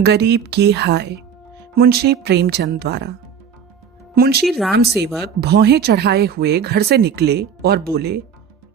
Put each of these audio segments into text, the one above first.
गरीब की हाय। मुंशी प्रेमचंद द्वारा। मुंशी राम सेवक भौहें चढ़ाए हुए घर से निकले और बोले,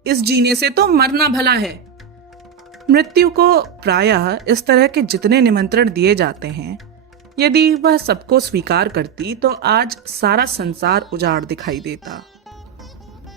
इस जीने से तो मरना भला है। मृत्यु को प्रायः इस तरह के जितने निमंत्रण दिए जाते हैं, यदि वह सबको स्वीकार करती तो आज सारा संसार उजाड़ दिखाई देता।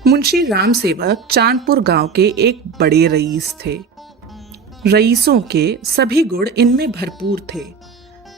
मुंशी राम सेवक चांदपुर गांव के एक बड़े रईस थे। रईसों के सभी गुण इनमें भरपूर थे।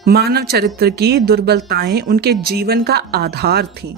मानव चरित्र की दुर्बलताएं उनके जीवन का आधार थीं।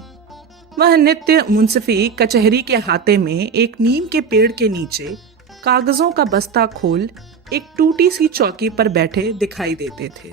वह नित्य मुंसफी कचहरी के हाथे में एक नीम के पेड़ के नीचे कागजों का बस्ता खोल एक टूटी सी चौकी पर बैठे दिखाई देते थे।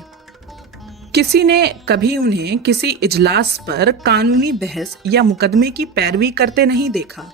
किसी ने कभी उन्हें किसी इजलास पर कानूनी बहस या मुकदमे की पैरवी करते नहीं देखा,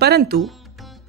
परंतु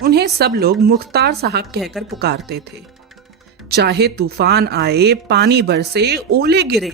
उन्हें सब लोग मुख्तार साहब कहकर पुकारते थे। चाहे तूफान आए, पानी बरसे, ओले गिरे,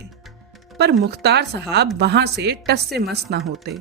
पर मुख्तार साहब वहां से टस से मस न होते।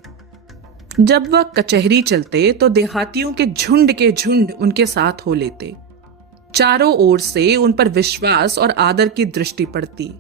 जब वह कचहरी चलते तो देहातियों के झुंड उनके साथ हो लेते। चारों ओर से उन पर विश्वास और आदर की दृष्टि पड़ती।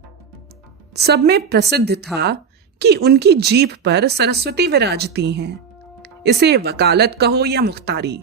सब में प्रसिद्ध था कि उनकी जीभ पर सरस्वती विराजती हैं। इसे वकालत कहो या मुख्तारी,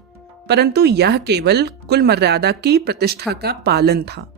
परंतु यह केवल कुल मर्यादा की प्रतिष्ठा का पालन था।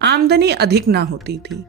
आमदनी अधिक ना होती थी।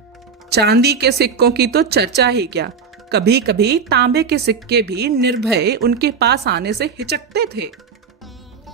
चांदी के सिक्कों की तो चर्चा ही क्या, कभी कभी तांबे के सिक्के भी निर्भय उनके पास आने से हिचकते थे।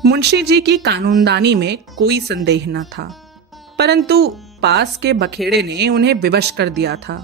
मुंशी जी की कानूनदानी में कोई संदेह न था, परंतु पास के बखेड़े ने उन्हें विवश कर दिया था।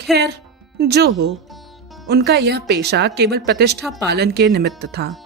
खैर, जो हो, उनका यह पेशा केवल प्रतिष्ठा पालन के निमित्त था,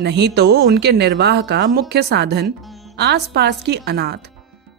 नहीं तो उनके निर्वाह का मुख्य साधन आसपास की अनाथ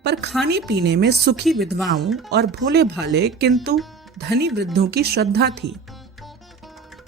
पर खाने पीने में सुखी विधवाओं और भोले भाले किंतु धनी वृद्धों की श्रद्धा थी।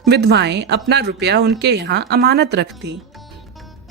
विधवाएं अपना रुपया उनके यहाँ अमानत रखती।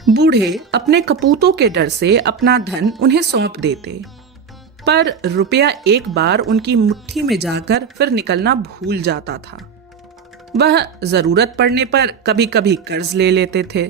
बूढ़े अपने कपूतों के डर से अपना धन उन्हें सौंप देते, पर रुपया एक बार उनकी मुट्ठी में जाकर फिर निकलना भूल जाता था। वह जरूरत पड़ने पर कभी कभी कर्ज ले लेते थे।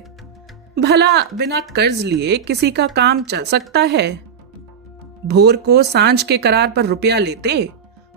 भला बिना कर्ज लिए किसी का काम चल सकता है? भोर को सांझ के करार पर रुपया लेते,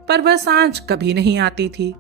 पर वह सांझ कभी नहीं आती थी।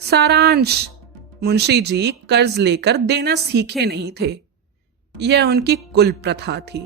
सारांश, मुंशी जी कर्ज लेकर देना सीखे नहीं थे। यह उनकी कुल प्रथा थी।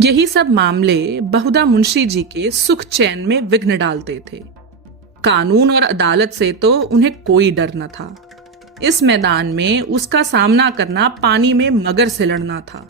यही सब मामले बहुधा मुंशी जी के सुख चैन में विघ्न डालते थे। कानून और अदालत से तो उन्हें कोई डर न था। इस मैदान में उसका सामना करना पानी में मगर से लड़ना था।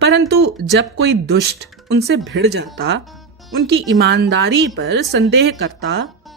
परंतु जब कोई दुष्ट उनसे भिड़ जाता, उनकी ईमानदारी पर संदेह करता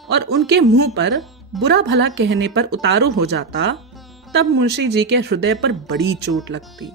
और उनके मुंह पर बुरा भला कहने पर उतारू हो जाता, तब मुंशी जी के हृदय पर बड़ी चोट लगती।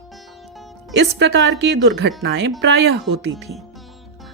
इस प्रकार की दुर्घटनाएं प्रायः होती थीं।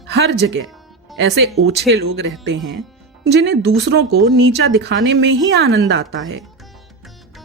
हर जगह ऐसे ओछे लोग रहते हैं जिन्हें दूसरों को नीचा दिखाने में ही आनंद आता है।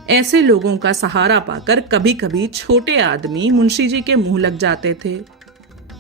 ऐसे लोगों का सहारा पाकर कभी कभी छोटे आदमी मुंशी जी के मुंह लग जाते थे।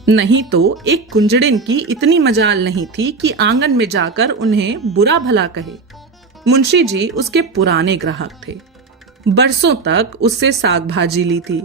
नहीं तो एक कुंजड़िन की इतनी मजाल नहीं थी कि आंगन में जाकर उन्हें बुरा भला कहे। मुंशी जी उसके पुराने ग्राहक थे। बरसों तक उससे साग भाजी ली थी।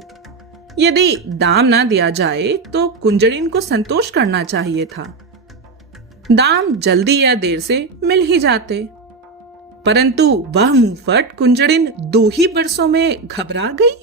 यदि दाम ना दिया जाए तो कुंजड़िन को संतोष करना चाहिए था। दाम जल्दी या देर से मिल ही जाते, परंतु वह मुंहफट कुंजड़िन 2 ही बरसों में घबरा गई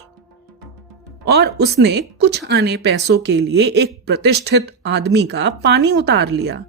और उसने कुछ आने पैसों के लिए एक प्रतिष्ठित आदमी का पानी उतार लिया।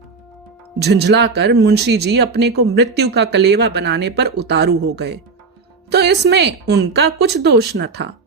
झुंझलाकर मुंशी जी अपने को मृत्यु का कलेवा बनाने पर उतारू हो गए, तो इसमें उनका कुछ दोष न था।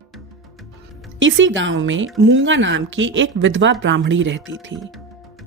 इसी गांव में मूंगा नाम की एक विधवा ब्राह्मणी रहती थी।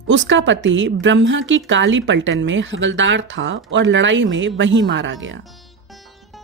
उसका पति ब्रह्मा की काली पलटन में हवलदार था और लड़ाई में वहीं मारा गया।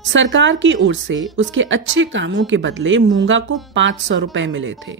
सरकार की ओर से उसके अच्छे कामों के बदले मूंगा को 500 रुपए मिले थे।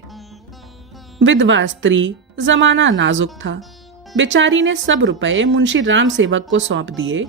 विधवा स्त्री, जमाना नाजुक था। बेचारी ने सब रुपए मुंशी राम सेवक को सौंप दिए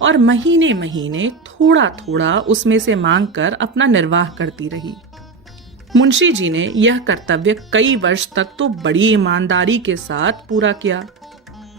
और महीने महीने थोड़ा थोड़ा उसमें से मांग कर अपना निर्वाह करती रही। मुंशी जी ने यह कर्तव्य कई वर्ष तक तो बड़ी ईमानदारी के साथ पूरा किया,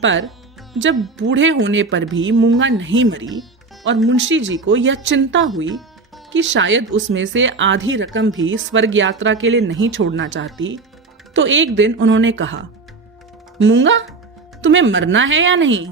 पर जब बूढ़े होने पर भी मूंगा नहीं मरी और मुंशी जी को यह चिंता हुई कि शायद उसमें से आधी रकम भी स्वर्ग यात्रा के लिए नहीं छोड़ना चाहती, तो एक दिन उन्होंने कहा, मूंगा, तुम्हें मरना है या नहीं?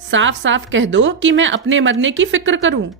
साफ साफ कह दो कि मैं अपने मरने की फिक्र करूं।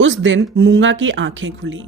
उस दिन मूंगा की आंखें खुली,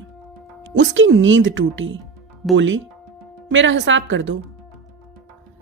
उसकी नींद टूटी। बोली, मेरा हिसाब कर दो।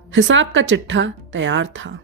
हिसाब का चिट्ठा तैयार था।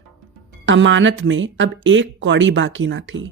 अमानत में अब 1 कौड़ी बाकी ना थी।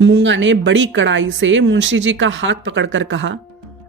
मूंगा ने बड़ी कड़ाई से मुंशी जी का हाथ पकड़कर कहा,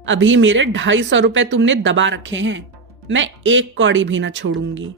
अभी मेरे 250 रुपए तुमने दबा रखे हैं, मैं 1 कौड़ी भी ना छोड़ूंगी।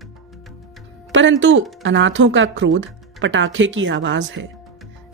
परंतु अनाथों का क्रोध पटाखे की आवाज है,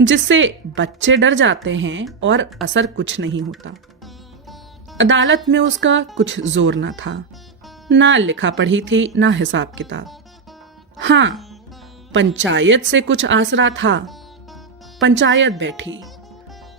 जिससे बच्चे डर जाते हैं और असर कुछ नहीं होता। अदालत में उसका कुछ जोर न था, ना लिखा पढ़ी थी, ना हिसाब किताब। हां, पंचायत से कुछ आसरा था। पंचायत बैठी,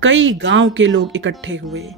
कई गांव के लोग इकट्ठे हुए।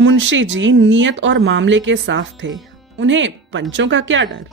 मुंशी जी नियत और मामले के साफ थे, उन्हें पंचों का क्या डर।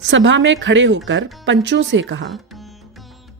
सभा में खड़े होकर पंचों से कहा,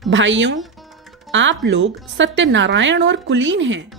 भाइयों, आप लोग सत्यनारायण और कुलीन हैं।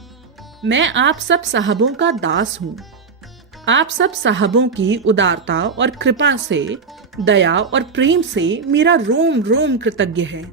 मैं आप सब साहबों का दास हूं। आप सब साहबों की उदारता और कृपा से, दया और प्रेम से मेरा रोम रोम कृतज्ञ है।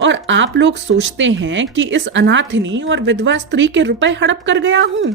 और आप लोग सोचते हैं कि इस अनाथिनी और विधवा स्त्री के रुपए हड़प कर गया हूं।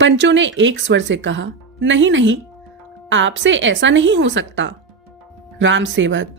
पंचों ने एक स्वर से कहा, नहीं नहीं, आपसे ऐसा नहीं हो सकता। राम सेवक,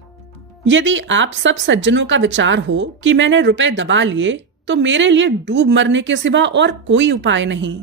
यदि आप सब सज्जनों का विचार हो कि मैंने रुपए दबा लिए, तो मेरे लिए डूब मरने के सिवा और कोई उपाय नहीं।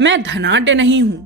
मैं धनाढ्य नहीं हूं,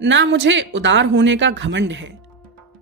ना मुझे उदार होने का घमंड है,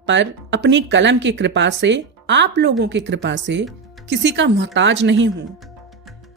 पर अपनी कलम की कृपा से, आप लोगों की कृपा से किसी का मोहताज नहीं हूं।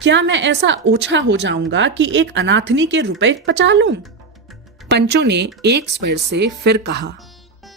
क्या मैं ऐसा ओछा हो जाऊंगा कि एक अनाथनी के रुपए पचा लूं? पंचों ने एक स्वर से फिर कहा,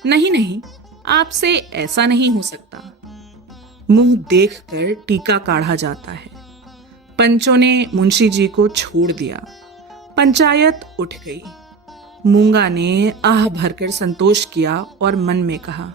नहीं नहीं, आपसे ऐसा नहीं हो सकता। मुंह देखकर टीका काढ़ा जाता है। पंचों ने मुंशी जी को छोड़ दिया। पंचायत उठ गई। मूंगा ने आह भरकर संतोष किया और मन में कहा,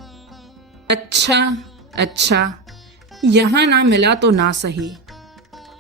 अच्छा, यहां ना मिला तो ना सही,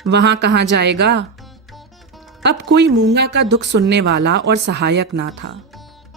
वहां कहां जाएगा। अब कोई मूंगा का दुख सुनने वाला और सहायक ना था।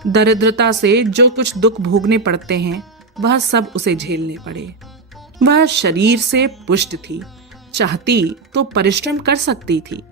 दरिद्रता से जो कुछ दुख भोगने पड़ते हैं, वह सब उसे झेलने पड़े। वह शरीर से पुष्ट थी, चाहती तो परिश्रम कर सकती थी।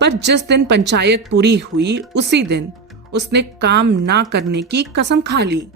पर जिस दिन पंचायत पूरी हुई, उसी दिन उसने काम ना करने की कसम खा ली।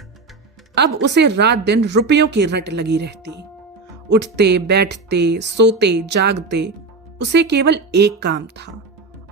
अब उसे रात दिन रुपयों की रट लगी रहती। उठते बैठते, सोते जागते उसे केवल एक काम था,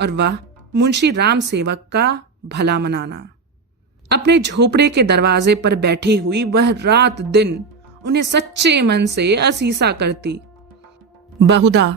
और वह मुंशी राम सेवक का भला मनाना। अपने झोपड़े के दरवाजे पर बैठी हुई वह रात दिन उन्हें सच्चे मन से असीसा करती। बहुधा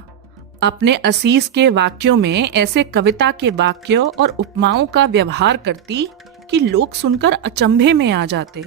अपने असीस के वाक्यों में ऐसे कविता के वाक्यों और उपमाओं का व्यवहार करती कि लोग सुनकर अचंभे में आ जाते।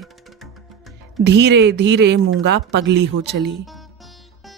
धीरे धीरे मूंगा पगली हो चली।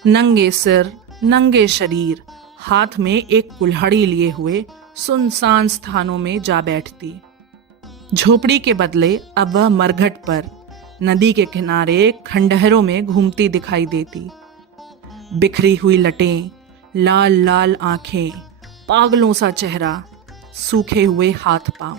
नंगे सिर, नंगे शरीर, हाथ में एक कुल्हाड़ी लिए हुए सुनसान स्थानों में जा बैठती। झोपड़ी के बदले अब वह मरघट पर, नदी के किनारे खंडहरों में घूमती दिखाई देती। बिखरी हुई लटें, लाल लाल आंखें, पागलों सा चेहरा, सूखे हुए हाथ पांव।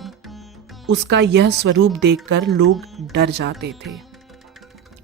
उसका यह स्वरूप देखकर लोग डर जाते थे।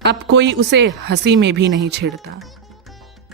अब कोई उसे हंसी में भी नहीं छेड़ता।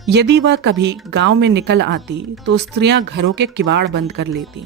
यदि वह कभी गांव में निकल आती तो स्त्रियां घरों के किवाड़ बंद कर लेती।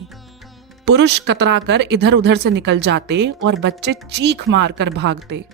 पुरुष कतराकर इधर उधर से निकल जाते और बच्चे चीख मारकर भागते।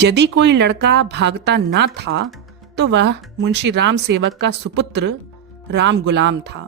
यदि कोई लड़का भागता ना था तो वह मुंशी राम सेवक का सुपुत्र राम गुलाम था।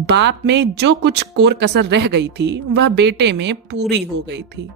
बाप में जो कुछ कोर कसर रह गई थी वह बेटे में पूरी हो गई थी।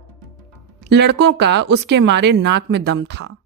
लड़कों का उसके मारे नाक में दम था।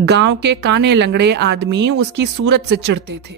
गांव के काने लंगड़े आदमी उसकी सूरत से चिढ़ते थे,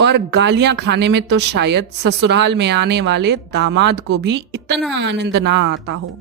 और गालियां खाने में तो शायद ससुराल में आने वाले दामाद को भी इतना आनंद ना आता हो।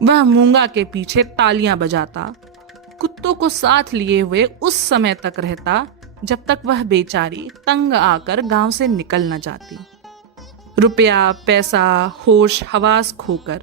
वह मूंगा के पीछे तालियां बजाता, कुत्तों को साथ लिए हुए उस समय तक रहता जब तक वह बेचारी तंग आकर गांव से निकल न जाती। रुपया, पैसा, होश हवास खोकर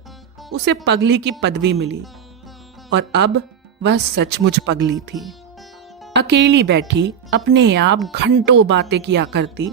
उसे पगली की पदवी मिली, और अब वह सचमुच पगली थी। अकेली बैठी अपने आप घंटों बातें किया करती,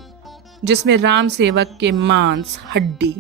जिसमें राम सेवक के मांस, हड्डी,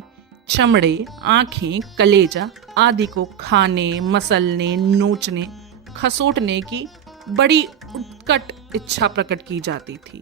चमड़े, आंखें, कलेजा आदि को खाने, मसलने, नोचने, खसोटने की बड़ी उत्कट इच्छा प्रकट की जाती थी,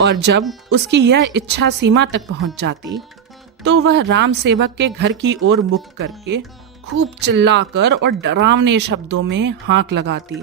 और जब उसकी यह इच्छा सीमा तक पहुंच जाती तो वह राम सेवक के घर की ओर मुख करके खूब चिल्लाकर और डरावने शब्दों में हाक लगाती,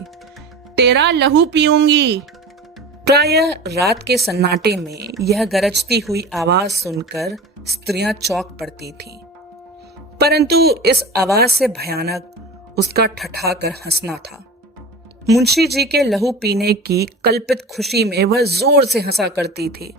तेरा लहू पीऊंगी। प्रायः रात के सन्नाटे में यह गरजती हुई आवाज सुनकर स्त्रियां चौंक पड़ती थीं, परंतु इस आवाज से भयानक उसका ठठाकर हंसना था। मुंशी जी के लहू पीने की कल्पित खुशी में वह जोर से हंसा करती थी।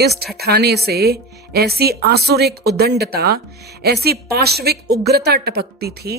इस ठठाने से ऐसी आसुरिक उदंडता, ऐसी पाशविक उग्रता टपकती थी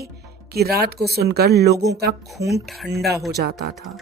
कि रात को सुनकर लोगों का खून ठंडा हो जाता था।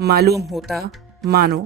मालूम होता मानो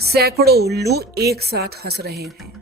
सैकड़ों उल्लू एक साथ हंस रहे हैं।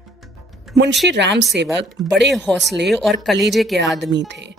मुंशी राम सेवक बड़े हौसले और कलेजे के आदमी थे।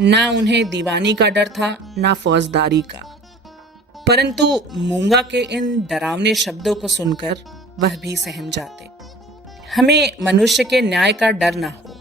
ना उन्हें दीवानी का डर था, ना फौजदारी का, परंतु मूंगा के इन डरावने शब्दों को सुनकर वह भी सहम जाते। हमें मनुष्य के न्याय का डर ना हो,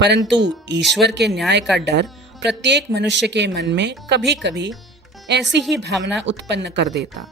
परंतु ईश्वर के न्याय का डर प्रत्येक मनुष्य के मन में कभी कभी ऐसी ही भावना उत्पन्न कर देता,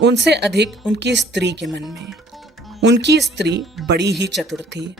उनसे अधिक उनकी स्त्री के मन में। उनकी स्त्री बड़ी ही चतुर थी।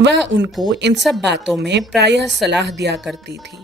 वह उनको इन सब बातों में प्रायः सलाह दिया करती थी।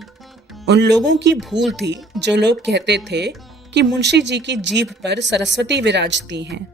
उन लोगों की भूल थी जो लोग कहते थे कि मुंशी जी की जीभ पर सरस्वती विराजती हैं।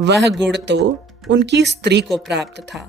वह गुण तो उनकी स्त्री को प्राप्त था।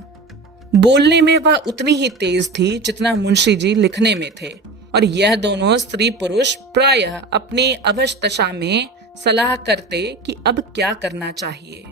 बोलने में वह उतनी ही तेज थी जितना मुंशी जी लिखने में थे, और यह दोनों स्त्री पुरुष प्रायः अपनी अवशदशा में सलाह करते कि अब क्या करना चाहिए।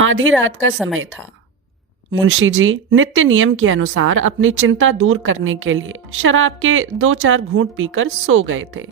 आधी रात का समय था। मुंशी जी नित्य नियम के अनुसार अपनी चिंता दूर करने के लिए शराब के 2-4 घूंट पीकर सो गए थे।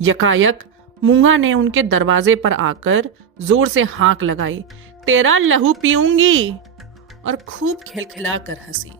यकायक मूंगा ने उनके दरवाजे पर आकर जोर से हाक लगाई, तेरा लहू पीऊंगी, और खूब खिलखिलाकर हंसी।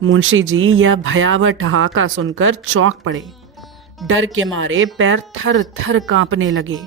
मुंशी जी यह भयावह ठहाका सुनकर चौंक पड़े। डर के मारे पैर थर थर कांपने लगे,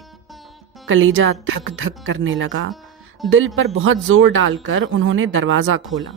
कलेजा धक धक करने लगा। दिल पर बहुत जोर डालकर उन्होंने दरवाजा खोला।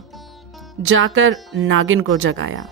जाकर नागिन को जगाया।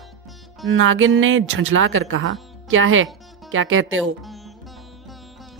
नागिन ने झुंझला कर कहा, क्या है, क्या कहते हो?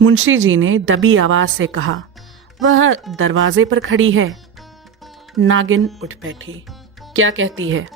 मुंशी जी ने दबी आवाज से कहा, वह दरवाजे पर खड़ी है। नागिन उठ बैठी। क्या कहती है?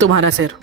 तुम्हारा सिर।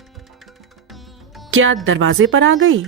क्या दरवाजे पर आ गई?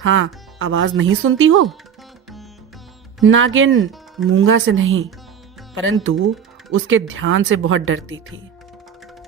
हाँ, आवाज नहीं सुनती हो? नागिन मूंगा से नहीं, परंतु उसके ध्यान से बहुत डरती थी।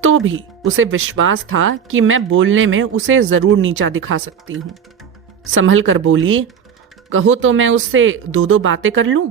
तो भी उसे विश्वास था कि मैं बोलने में उसे जरूर नीचा दिखा सकती हूं। संभल कर बोली, कहो तो मैं उससे 2-2 बातें कर लूं।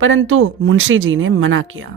परंतु मुंशी जी ने मना किया।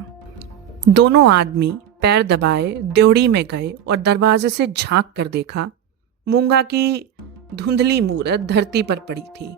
दोनों आदमी पैर दबाए द्योड़ी में गए और दरवाजे से झांक कर देखा। मूंगा की धुंधली मूरत धरती पर पड़ी थी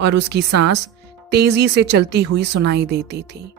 और उसकी सांस तेजी से चलती हुई सुनाई देती थी।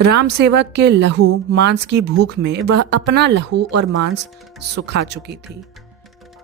राम सेवक के लहू मांस की भूख में वह अपना लहू और मांस सुखा चुकी थी।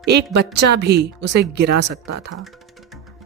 एक बच्चा भी उसे गिरा सकता था,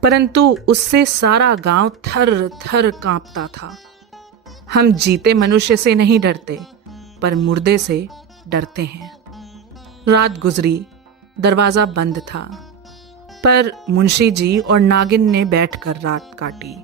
परंतु उससे सारा गांव थर थर कांपता था। हम जीते मनुष्य से नहीं डरते, पर मुर्दे से डरते हैं। रात गुजरी, दरवाजा बंद था, पर मुंशी जी और नागिन ने बैठकर रात काटी।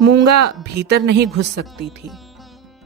मूंगा भीतर नहीं घुस सकती थी,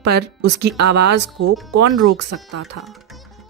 पर उसकी आवाज को कौन रोक सकता था?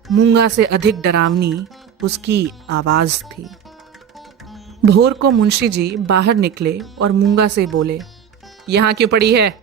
मूंगा से अधिक डरावनी उसकी आवाज थी। भोर को मुंशी जी बाहर निकले और मूंगा से बोले, यहां क्यों पड़ी है?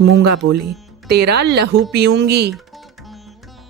मूंगा बोली, तेरा लहू पीऊंगी।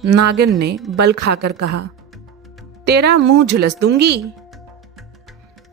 नागिन ने बल खाकर कहा, तेरा मुंह झुलस दूंगी।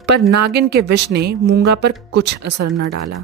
पर नागिन के विष ने मूंगा पर कुछ असर न डाला।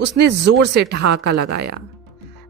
उसने जोर से ठहाका लगाया।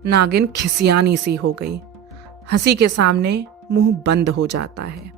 नागिन खिसियानी सी हो गई। हंसी के सामने मुंह बंद हो जाता है।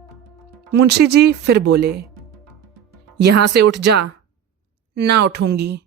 मुंशी जी फिर बोले, यहां से उठ जा। ना उठूंगी।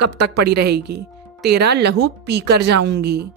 कब तक पड़ी रहेगी? तेरा लहू पीकर जाऊंगी।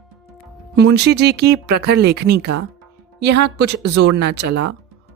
मुंशी जी की प्रखर लेखनी का यहां कुछ जोर न चला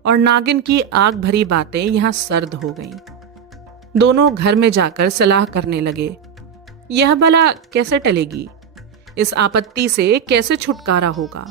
और नागिन की आग भरी बातें यहां सर्द हो गईं। दोनों घर में जाकर सलाह करने लगे, यह भला कैसे टलेगी? इस आपत्ति से कैसे छुटकारा होगा?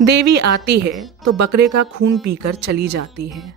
देवी आती है तो बकरे का खून पीकर चली जाती है।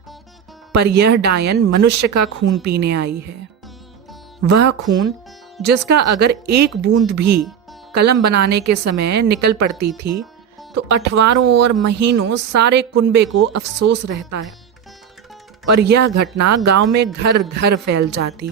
पर यह डायन मनुष्य का खून पीने आई है। वह खून जिसका अगर एक बूंद भी कलम बनाने के समय निकल पड़ती थी तो अठवारों और महीनों सारे कुनबे को अफसोस रहता है, और यह घटना गांव में घर घर फैल जाती।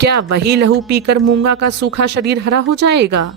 क्या वही लहू पीकर मूंगा का सूखा शरीर हरा हो जाएगा?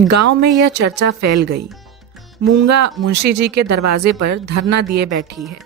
गांव में यह चर्चा फैल गई। मूंगा मुंशी जी के दरवाजे पर धरना दिए बैठी है।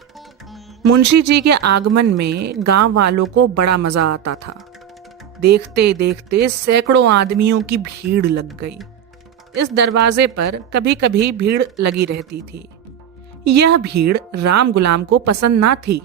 मुंशी जी के आगमन में गांव वालों को बड़ा मजा आता था। देखते देखते सैकड़ों आदमियों की भीड़ लग गई। इस दरवाजे पर कभी कभी भीड़ लगी रहती थी। यह भीड़ राम गुलाम को पसंद ना थी।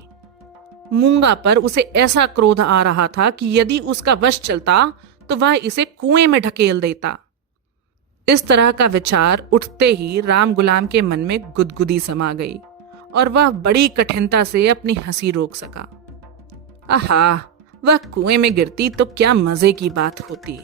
मूंगा पर उसे ऐसा क्रोध आ रहा था कि यदि उसका वश चलता तो वह इसे कुएं में ढकेल देता। इस तरह का विचार उठते ही राम गुलाम के मन में गुदगुदी समा गई और वह बड़ी कठिनता से अपनी हंसी रोक सका। आहा, वह कुएं में गिरती तो क्या मजे की बात होती,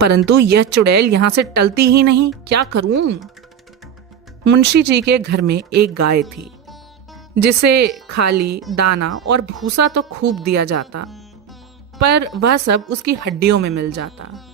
परंतु यह चुड़ैल यहां से टलती ही नहीं। क्या करूं? मुंशी जी के घर में एक गाय थी जिसे खाली दाना और भूसा तो खूब दिया जाता, पर वह सब उसकी हड्डियों में मिल जाता।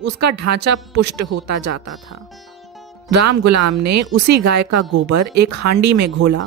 उसका ढांचा पुष्ट होता जाता था। राम गुलाम ने उसी गाय का गोबर एक हांडी में घोला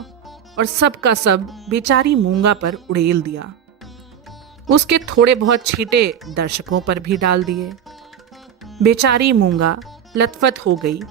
और सब का सब बेचारी मूंगा पर उड़ेल दिया। उसके थोड़े बहुत छींटे दर्शकों पर भी डाल दिए। बेचारी मूंगा लथपथ हो गई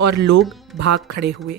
और लोग भाग खड़े हुए।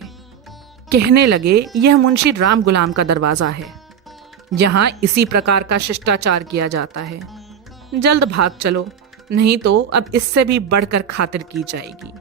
कहने लगे, यह मुंशी राम गुलाम का दरवाजा है, यहां इसी प्रकार का शिष्टाचार किया जाता है। जल्द भाग चलो, नहीं तो अब इससे भी बढ़कर खातिर की जाएगी।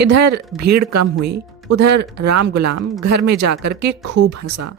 इधर भीड़ कम हुई, उधर राम गुलाम घर में जाकर के खूब हंसा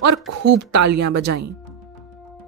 और खूब तालियां बजाईं।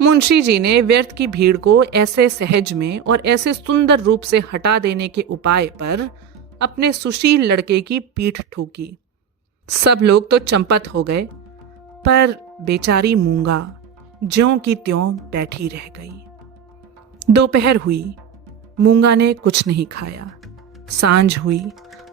मुंशी जी ने व्यर्थ की भीड़ को ऐसे सहज में और ऐसे सुंदर रूप से हटा देने के उपाय पर अपने सुशील लड़के की पीठ ठोकी। सब लोग तो चंपत हो गए, पर बेचारी मूंगा ज्यों की त्यों बैठी रह गई। दोपहर हुई, मूंगा ने कुछ नहीं खाया। सांझ हुई,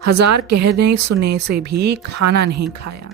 हजार कहने सुने से भी खाना नहीं खाया।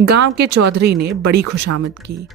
गांव के चौधरी ने बड़ी खुशामद की,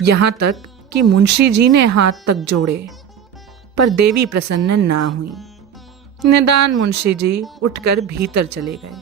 यहां तक कि मुंशी जी ने हाथ तक जोड़े, पर देवी प्रसन्न ना हुई। निदान मुंशी जी उठकर भीतर चले गए।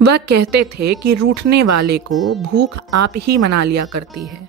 वह कहते थे कि रूठने वाले को भूख आप ही मना लिया करती है।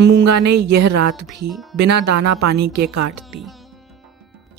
मूंगा ने यह रात भी बिना दाना पानी के काट दी।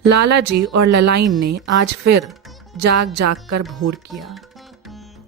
लाला जी और ललाइन ने आज फिर जाग जाग कर भोर किया।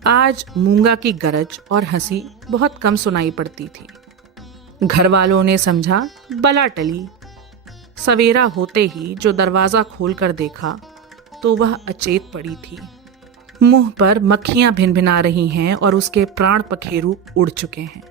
आज मूंगा की गरज और हंसी बहुत कम सुनाई पड़ती थी। घर वालों ने समझा बला टली। सवेरा होते ही जो दरवाजा खोलकर देखा तो वह अचेत पड़ी थी। मुंह पर मक्खियां भिनभिना रही हैं और उसके प्राण पखेरु उड़ चुके हैं।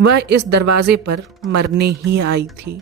वह इस दरवाजे पर मरने ही आई थी।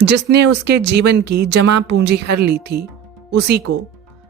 जिसने उसके जीवन की जमा पूंजी हर ली थी, उसी को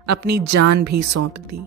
अपनी जान भी सौंप दी।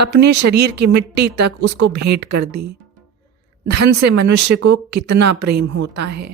अपने शरीर की मिट्टी तक उसको भेंट कर दी। धन से मनुष्य को कितना प्रेम होता है।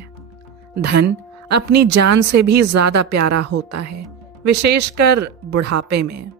धन अपनी जान से भी ज्यादा प्यारा होता है, विशेषकर बुढ़ापे में।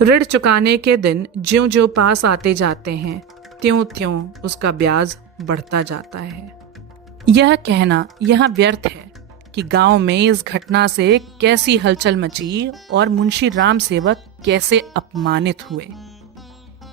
ऋण चुकाने के दिन ज्यों ज्यों पास आते जाते हैं, त्यों त्यों उसका ब्याज बढ़ता जाता है। यह कहना यहाँ व्यर्थ है कि गांव में इस घटना से कैसी हलचल मची और मुंशी राम सेवक कैसे अपमानित हुए।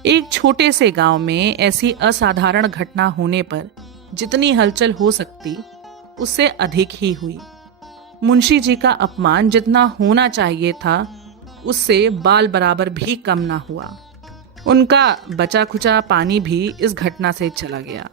एक छोटे से गांव में ऐसी असाधारण घटना होने पर जितनी हलचल हो सकती, उससे अधिक ही हुई। मुंशी जी का अपमान जितना होना चाहिए था, उससे बाल बराबर भी कम ना हुआ। उनका बचा खुचा पानी भी इस घटना से चला गया।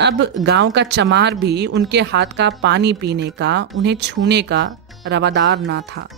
अब गांव का चमार भी उनके हाथ का पानी पीने का, उन्हें छूने का रवादार ना था।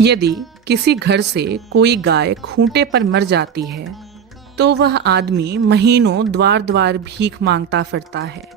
यदि किसी घर से कोई गाय खूंटे पर मर जाती है तो वह आदमी महीनों द्वार द्वार भीख मांगता फिरता है।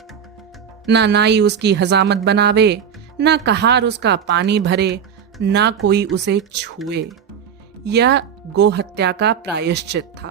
ना नाई उसकी हजामत बनावे, ना कहार उसका पानी भरे, ना कोई उसे छुए। यह गो हत्या का प्रायश्चित था।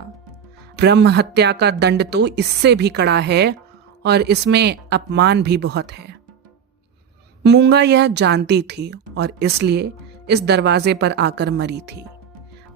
ब्रह्म हत्या का दंड तो इससे भी कड़ा है और इसमें अपमान भी बहुत है। मूंगा यह जानती थी और इसलिए इस दरवाजे पर आकर मरी थी।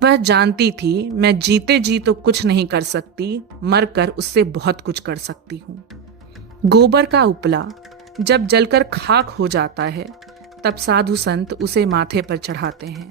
वह जानती थी मैं जीते जी तो कुछ नहीं कर सकती, मरकर उससे बहुत कुछ कर सकती हूँ। गोबर का उपला जब जलकर खाक हो जाता है तब साधु संत उसे माथे पर चढ़ाते हैं।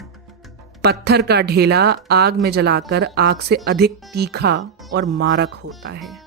पत्थर का ढेला आग में जलाकर आग से अधिक तीखा और मारक होता है।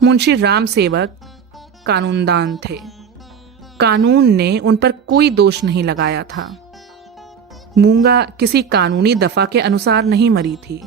मुंशी राम सेवक कानूनदान थे। कानून ने उन पर कोई दोष नहीं लगाया था। मूंगा किसी कानूनी दफा के अनुसार नहीं मरी थी।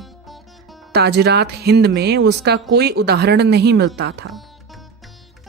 ताजरात हिंद में उसका कोई उदाहरण नहीं मिलता था।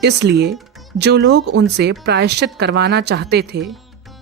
इसलिए जो लोग उनसे प्रायश्चित करवाना चाहते थे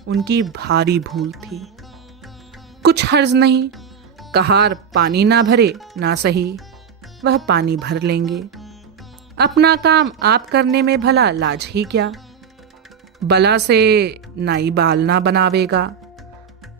उनकी भारी भूल थी। कुछ हर्ज नहीं, कहार पानी ना भरे ना सही, वह पानी भर लेंगे। अपना काम आप करने में भला लाज ही क्या। बला से नाई बाल ना बनावेगा,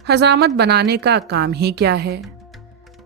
हजामत बनाने का काम ही क्या है।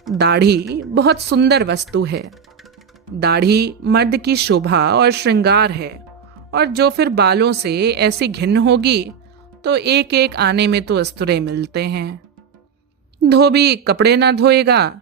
दाढ़ी बहुत सुंदर वस्तु है। दाढ़ी मर्द की शोभा और श्रृंगार है, और जो फिर बालों से ऐसी घिन होगी तो एक एक आने में तो अस्तुरे मिलते हैं। धोबी कपड़े ना धोएगा,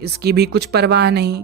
इसकी भी कुछ परवाह नहीं।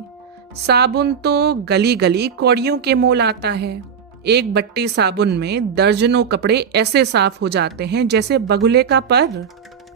साबुन तो गली गली कौड़ियों के मोल आता है। एक बट्टी साबुन में दर्जनों कपड़े ऐसे साफ हो जाते हैं जैसे बगुले का पर।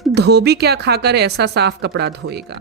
धोबी क्या खाकर ऐसा साफ कपड़ा धोएगा।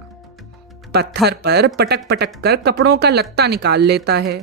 पत्थर पर पटक पटक कर कपड़ों का लत्ता निकाल लेता है।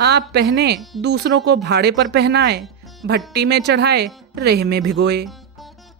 आप पहने, दूसरों को भाड़े पर पहनाए, भट्टी में चढ़ाए, रेह में भिगोए।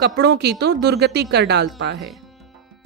कपड़ों की तो दुर्गति कर डालता है।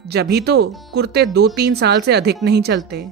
जभी तो कुर्ते 2-3 साल से अधिक नहीं चलते।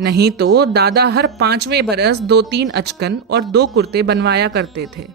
नहीं तो दादा हर 5वें बरस 2-3 अचकन और 2 कुर्ते बनवाया करते थे।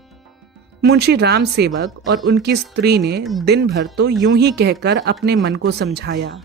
मुंशी राम सेवक और उनकी स्त्री ने दिन भर तो यूं ही कहकर अपने मन को समझाया।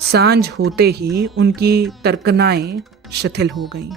सांझ होते ही उनकी तर्कनाएं शिथिल हो गईं।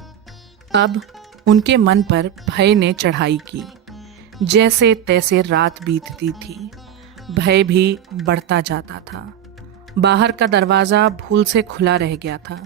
अब उनके मन पर भय ने चढ़ाई की। जैसे तैसे रात बीतती थी, भय भी बढ़ता जाता था। बाहर का दरवाजा भूल से खुला रह गया था,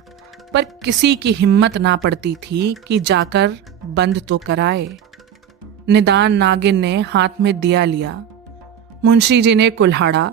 पर किसी की हिम्मत ना पड़ती थी कि जाकर बंद तो कराए। निदान नागिन ने हाथ में दिया लिया। मुंशी जी ने कुल्हाड़ा,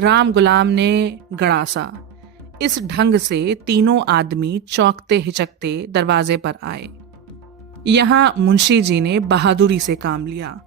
राम गुलाम ने गड़ासा। इस ढंग से तीनों आदमी चौंकते हिचकते दरवाजे पर आए। यहां मुंशी जी ने बहादुरी से काम लिया।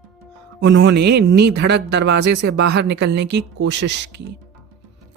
उन्होंने नी धड़क दरवाजे से बाहर निकलने की कोशिश की।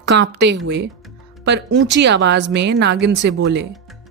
कांपते हुए पर ऊंची आवाज में नागिन से बोले,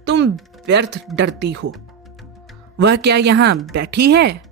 तुम व्यर्थ डरती हो। वह क्या यहां बैठी है?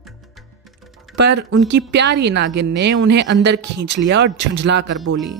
पर उनकी प्यारी नागिन ने उन्हें अंदर खींच लिया और झुंझला कर बोली,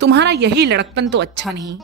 तुम्हारा यही लड़कपन तो अच्छा नहीं।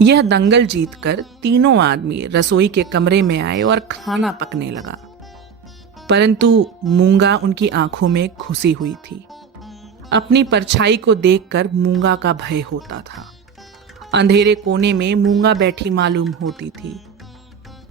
यह दंगल जीतकर तीनों आदमी रसोई के कमरे में आए और खाना पकने लगा। परंतु मूंगा उनकी आंखों में घुसी हुई थी। अपनी परछाई को देखकर मूंगा का भय होता था। अंधेरे कोने में मूंगा बैठी मालूम होती थी।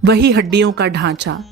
वही हड्डियों का ढांचा,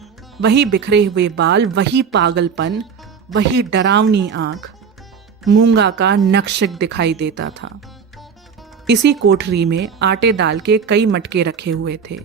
वही बिखरे हुए बाल, वही पागलपन, वही डरावनी आंख मूंगा का नक्शक दिखाई देता था। इसी कोठरी में आटे दाल के कई मटके रखे हुए थे।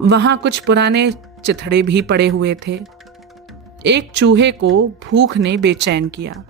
वहां कुछ पुराने चिथड़े भी पड़े हुए थे। एक चूहे को भूख ने बेचैन किया।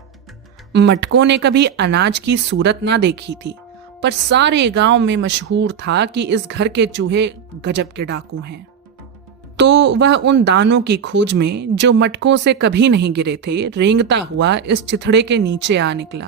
मटकों ने कभी अनाज की सूरत ना देखी थी, पर सारे गांव में मशहूर था कि इस घर के चूहे गजब के डाकू हैं। तो वह उन दानों की खोज में जो मटकों से कभी नहीं गिरे थे, रेंगता हुआ इस चिथड़े के नीचे आ निकला।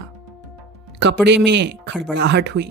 कपड़े में खड़बड़ाहट हुई।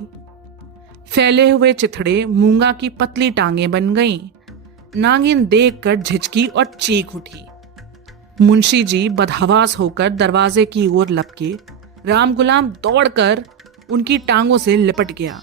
फैले हुए चिथड़े मूंगा की पतली टांगें बन गईं। नागिन देखकर झिझकी और चीख उठी। मुंशी जी बदहवास होकर दरवाजे की ओर लपके। राम गुलाम दौड़कर उनकी टांगों से लिपट गया।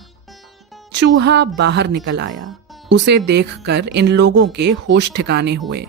चूहा बाहर निकल आया। उसे देखकर इन लोगों के होश ठिकाने हुए।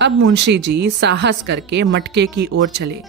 अब मुंशी जी साहस करके मटके की ओर चले।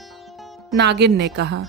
नागिन ने कहा,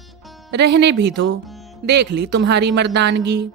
रहने भी दो, देख ली तुम्हारी मर्दानगी।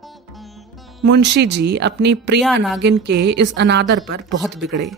मुंशी जी अपनी प्रिया नागिन के इस अनादर पर बहुत बिगड़े।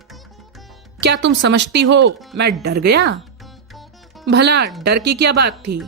क्या तुम समझती हो मैं डर गया? भला डर की क्या बात थी?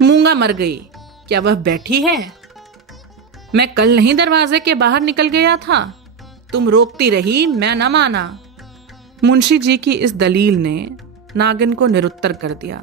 मूंगा मर गई, क्या वह बैठी है? मैं कल नहीं दरवाजे के बाहर निकल गया था? तुम रोकती रही, मैं न माना। मुंशी जी की इस दलील ने नागिन को निरुत्तर कर दिया।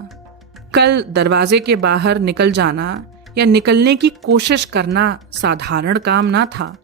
कल दरवाजे के बाहर निकल जाना या निकलने की कोशिश करना साधारण काम ना था।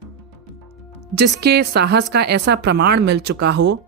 जिसके साहस का ऐसा प्रमाण मिल चुका हो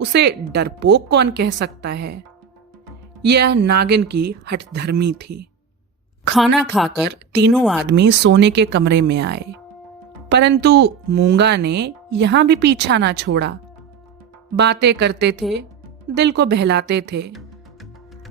उसे डरपोक कौन कह सकता है। यह नागिन की हठधर्मी थी। खाना खाकर तीनों आदमी सोने के कमरे में आए, परंतु मूंगा ने यहां भी पीछा ना छोड़ा। बातें करते थे, दिल को बहलाते थे।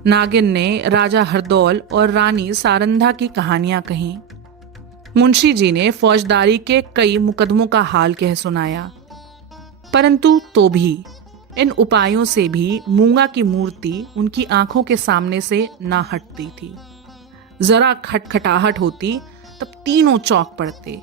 नागिन ने राजा हरदौल और रानी सारंधा की कहानियां कहीं। मुंशी जी ने फौजदारी के कई मुकदमों का हाल कह सुनाया, परंतु तो भी इन उपायों से भी मूंगा की मूर्ति उनकी आंखों के सामने से ना हटती थी। जरा खटखटाहट होती तब तीनों चौंक पड़ते।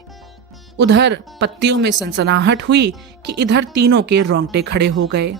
उधर पत्तियों में सनसनाहट हुई कि इधर तीनों के रोंगटे खड़े हो गए।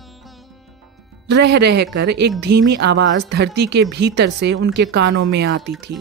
रह रहकर एक धीमी आवाज धरती के भीतर से उनके कानों में आती थी,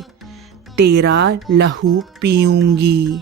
तेरा लहू पीऊंगी।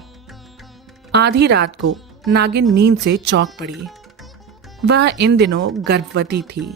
आधी रात को नागिन नींद से चौंक पड़ी। वह इन दिनों गर्भवती थी।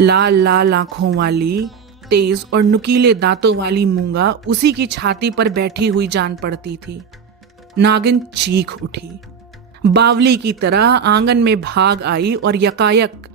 लाल लाल आंखों वाली, तेज और नुकीले दांतों वाली मूंगा उसी की छाती पर बैठी हुई जान पड़ती थी। नागिन चीख उठी, बावली की तरह आंगन में भाग आई और यकायक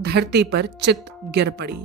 धरती पर चित गिर पड़ी।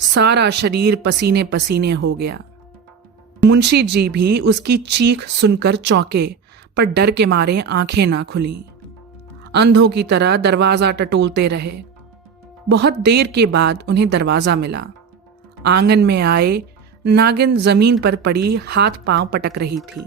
सारा शरीर पसीने पसीने हो गया। मुंशी जी भी उसकी चीख सुनकर चौंके, पर डर के मारे आंखें ना खुली। अंधों की तरह दरवाजा टटोलते रहे। बहुत देर के बाद उन्हें दरवाजा मिला। आंगन में आए, नागिन जमीन पर पड़ी हाथ पांव पटक रही थी।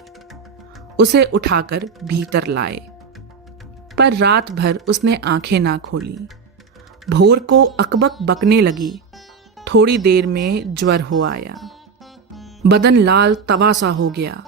उसे उठाकर भीतर लाए, पर रात भर उसने आंखें ना खोली। भोर को अकबक बकने लगी। थोड़ी देर में ज्वर हो आया। बदन लाल तवा सा हो गया।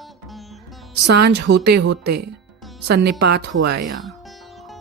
सांझ होते होते सन्निपात हो आया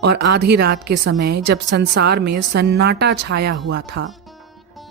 और आधी रात के समय जब संसार में सन्नाटा छाया हुआ था,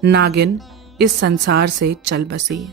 नागिन इस संसार से चल बसी।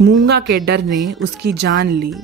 मूंगा के डर ने उसकी जान ली।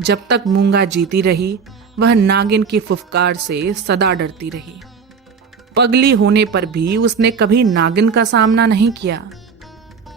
जब तक मूंगा जीती रही, वह नागिन की फुफकार से सदा डरती रही। पगली होने पर भी उसने कभी नागिन का सामना नहीं किया,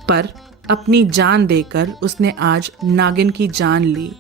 पर अपनी जान देकर उसने आज नागिन की जान ली।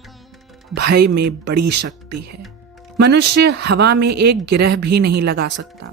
भय में बड़ी शक्ति है। मनुष्य हवा में एक गिरह भी नहीं लगा सकता,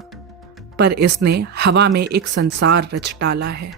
पर इसने हवा में एक संसार रच डाला है।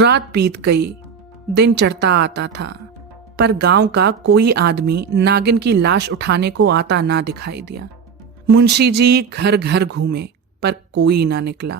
रात बीत गई, दिन चढ़ता आता था, पर गांव का कोई आदमी नागिन की लाश उठाने को आता ना दिखाई दिया। मुंशी जी घर घर घूमे, पर कोई ना निकला।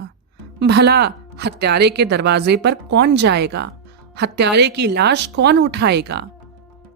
भला हत्यारे के दरवाजे पर कौन जाएगा? हत्यारे की लाश कौन उठाएगा?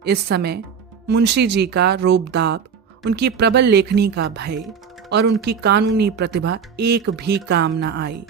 इस समय मुंशी जी का रोबदाब, उनकी प्रबल लेखनी का भय और उनकी कानूनी प्रतिभा एक भी काम न आई।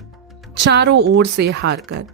चारों ओर से हारकर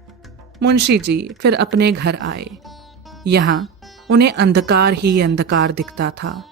मुंशी जी फिर अपने घर आए। यहाँ उन्हें अंधकार ही अंधकार दिखता था।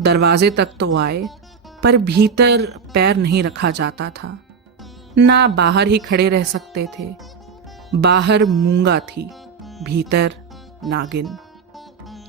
दरवाजे तक तो आए, पर भीतर पैर नहीं रखा जाता था। ना बाहर ही खड़े रह सकते थे। बाहर मूंगा थी, भीतर नागिन।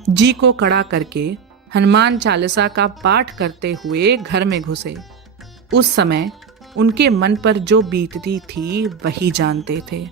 जी को कड़ा करके हनुमान चालीसा का पाठ करते हुए घर में घुसे। उस समय उनके मन पर जो बीतती थी वही जानते थे।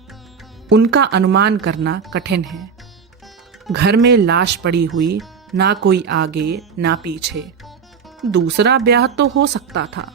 उनका अनुमान करना कठिन है। घर में लाश पड़ी हुई, ना कोई आगे ना पीछे। दूसरा ब्याह तो हो सकता था।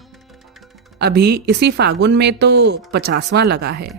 अभी इसी फागुन में तो 50वां लगा है,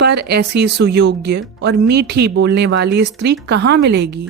पर ऐसी सुयोग्य और मीठी बोलने वाली स्त्री कहाँ मिलेगी?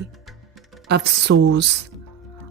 अफसोस,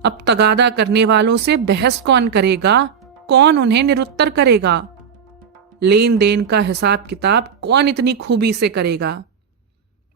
अब तगादा करने वालों से बहस कौन करेगा? कौन उन्हें निरुत्तर करेगा? लेन देन का हिसाब किताब कौन इतनी खूबी से करेगा?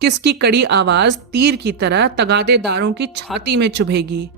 किसकी कड़ी आवाज तीर की तरह तगादेदारों की छाती में चुभेगी?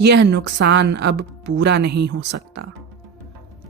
यह नुकसान अब पूरा नहीं हो सकता।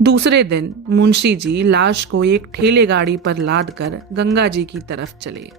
दूसरे दिन मुंशी जी लाश को एक ठेले गाड़ी पर लादकर गंगा जी की तरफ चले।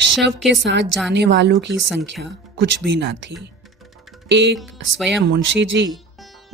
शव के साथ जाने वालों की संख्या कुछ भी न थी। एक स्वयं मुंशी जी,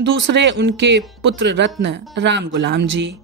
दूसरे उनके पुत्र रत्न राम गुलाम जी।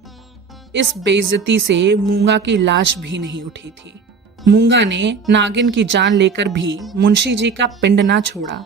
इस बेइज्जती से मूंगा की लाश भी नहीं उठी थी। मूंगा ने नागिन की जान लेकर भी मुंशी जी का पिंड ना छोड़ा।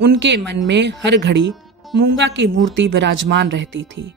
उनके मन में हर घड़ी मूंगा की मूर्ति विराजमान रहती थी।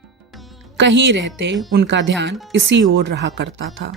कहीं रहते उनका ध्यान इसी ओर रहा करता था।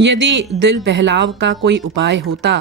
यदि दिल बहलाव का कोई उपाय होता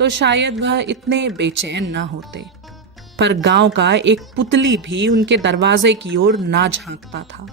तो शायद वह इतने बेचैन ना होते। पर गांव का एक पुतली भी उनके दरवाजे की ओर ना झांकता था।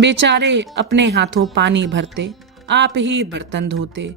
बेचारे अपने हाथों पानी भरते, आप ही बर्तन धोते।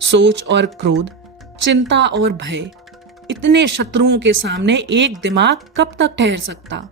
सोच और क्रोध, चिंता और भय, इतने शत्रुओं के सामने एक दिमाग कब तक ठहर सकता?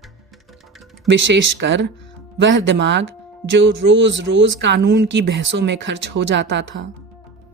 विशेषकर वह दिमाग जो रोज रोज कानून की बहसों में खर्च हो जाता था।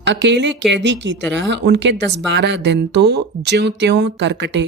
अकेले कैदी की तरह उनके 10-12 दिन तो ज्यों त्यों करकटे।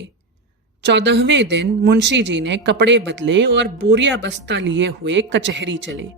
14वें दिन मुंशी जी ने कपड़े बदले और बोरिया बस्ता लिए हुए कचहरी चले।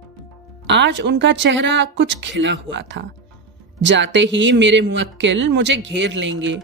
आज उनका चेहरा कुछ खिला हुआ था। जाते ही मेरे मुवक्किल मुझे घेर लेंगे,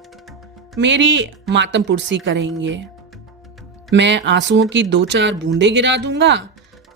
मेरी मातम पुरसी करेंगे। मैं आंसुओं की 2-4 बूंदे गिरा दूंगा,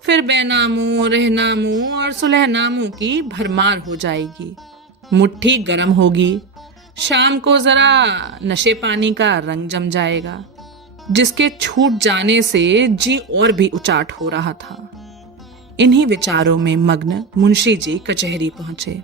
फिर बेनामों, रहनामों और सुलहनामों की भरमार हो जाएगी। मुट्ठी गर्म होगी। शाम को जरा नशे पानी का रंग जम जाएगा, जिसके छूट जाने से जी और भी उचाट हो रहा था। इन्हीं विचारों में मग्न मुंशी जी कचहरी पहुंचे।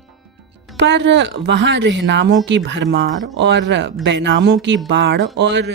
पर वहां रहनामों की भरमार और बेनामों की बाढ़ और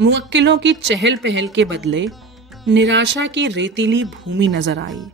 मुवक्किलों की चहल पहल के बदले निराशा की रेतीली भूमि नजर आई।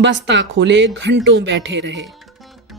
बस्ता खोले घंटों बैठे रहे,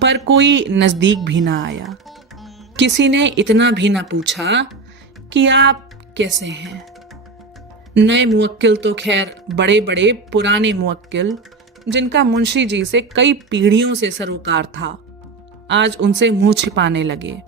पर कोई नजदीक भी ना आया। किसी ने इतना भी ना पूछा कि आप कैसे हैं। नए मुवक्किल तो खैर बड़े बड़े पुराने मुवक्किल, जिनका मुंशी जी से कई पीढ़ियों से सरोकार था, आज उनसे मुंह छिपाने लगे।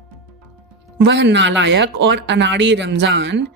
वह नालायक और अनाड़ी रमजान,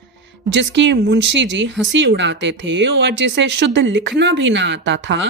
जिसकी मुंशी जी हंसी उड़ाते थे और जिसे शुद्ध लिखना भी ना आता था,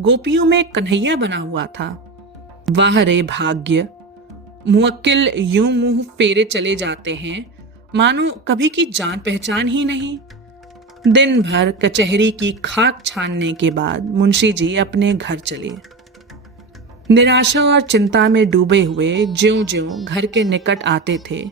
गोपियों में कन्हैया बना हुआ था। वाह रे भाग्य! मुवक्किल यूं मुंह फेरे चले जाते हैं मानो कभी की जान पहचान ही नहीं। दिन भर कचहरी की खाक छानने के बाद मुंशी जी अपने घर चले। निराशा और चिंता में डूबे हुए ज्यों-ज्यों घर के निकट आते थे,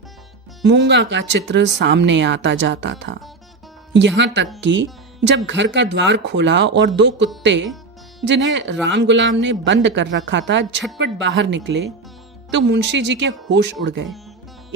मूंगा का चित्र सामने आता जाता था। यहां तक कि जब घर का द्वार खोला और 2 कुत्ते, जिन्हें राम गुलाम ने बंद कर रखा था, झटपट बाहर निकले, तो मुंशी जी के होश उड़ गए।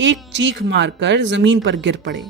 एक चीख मारकर जमीन पर गिर पड़े।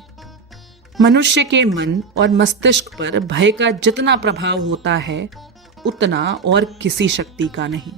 मनुष्य के मन और मस्तिष्क पर भय का जितना प्रभाव होता है, उतना और किसी शक्ति का नहीं।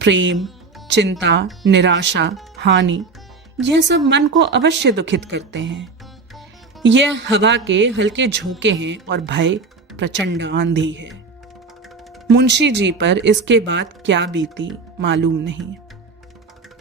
प्रेम, चिंता, निराशा, हानि, यह सब मन को अवश्य दुखित करते हैं। यह हवा के हल्के झोंके हैं और भय प्रचंड आंधी है। मुंशी जी पर इसके बाद क्या बीती मालूम नहीं।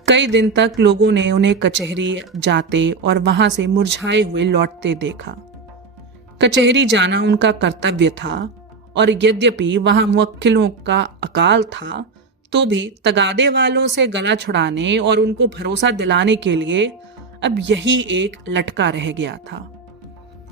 कई दिन तक लोगों ने उन्हें कचहरी जाते और वहां से मुरझाए हुए लौटते देखा। कचहरी जाना उनका कर्तव्य था, और यद्यपि वहां मुवक्किलों का अकाल था, तो भी तगादे वालों से गला छुड़ाने और उनको भरोसा दिलाने के लिए अब यही एक लटका रह गया था।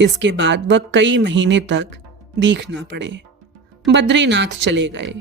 इसके बाद वह कई महीने तक दिख ना पड़े। बद्रीनाथ चले गए।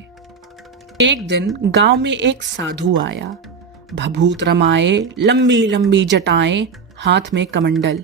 एक दिन गांव में एक साधु आया, भभूत रमाए, लंबी लंबी जटाएं, हाथ में कमंडल।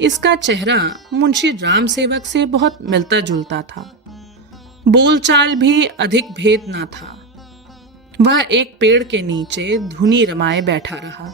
इसका चेहरा मुंशी राम सेवक से बहुत मिलता जुलता था। बोलचाल भी अधिक भेद ना था। वह एक पेड़ के नीचे धुनी रमाए बैठा रहा।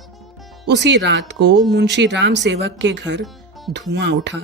उसी रात को मुंशी राम सेवक के घर धुआं उठा,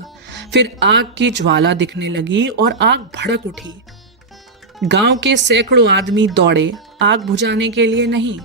फिर आग की ज्वाला दिखने लगी और आग भड़क उठी। गांव के सैकड़ों आदमी दौड़े, आग बुझाने के लिए नहीं,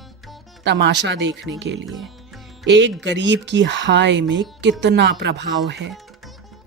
तमाशा देखने के लिए। एक गरीब की हाय में कितना प्रभाव है।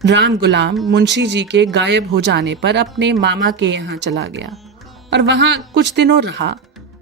राम गुलाम मुंशी जी के गायब हो जाने पर अपने मामा के यहाँ चला गया और वहां कुछ दिनों रहा,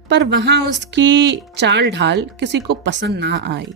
पर वहां उसकी चाल ढाल किसी को पसंद ना आई।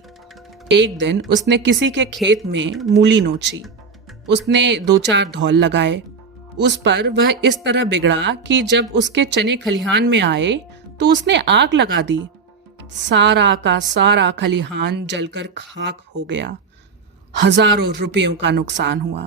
एक दिन उसने किसी के खेत में मूली नोची। उसने 2-4 धौल लगाए। उस पर वह इस तरह बिगड़ा कि जब उसके चने खलिहान में आए तो उसने आग लगा दी। सारा का सारा खलिहान जलकर खाक हो गया। हजारों रुपयों का नुकसान हुआ।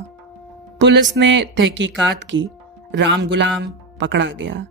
पुलिस ने तहकीकात की। राम गुलाम पकड़ा गया।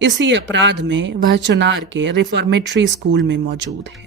इसी अपराध में वह चुनार के रिफॉर्मेटरी स्कूल में मौजूद है।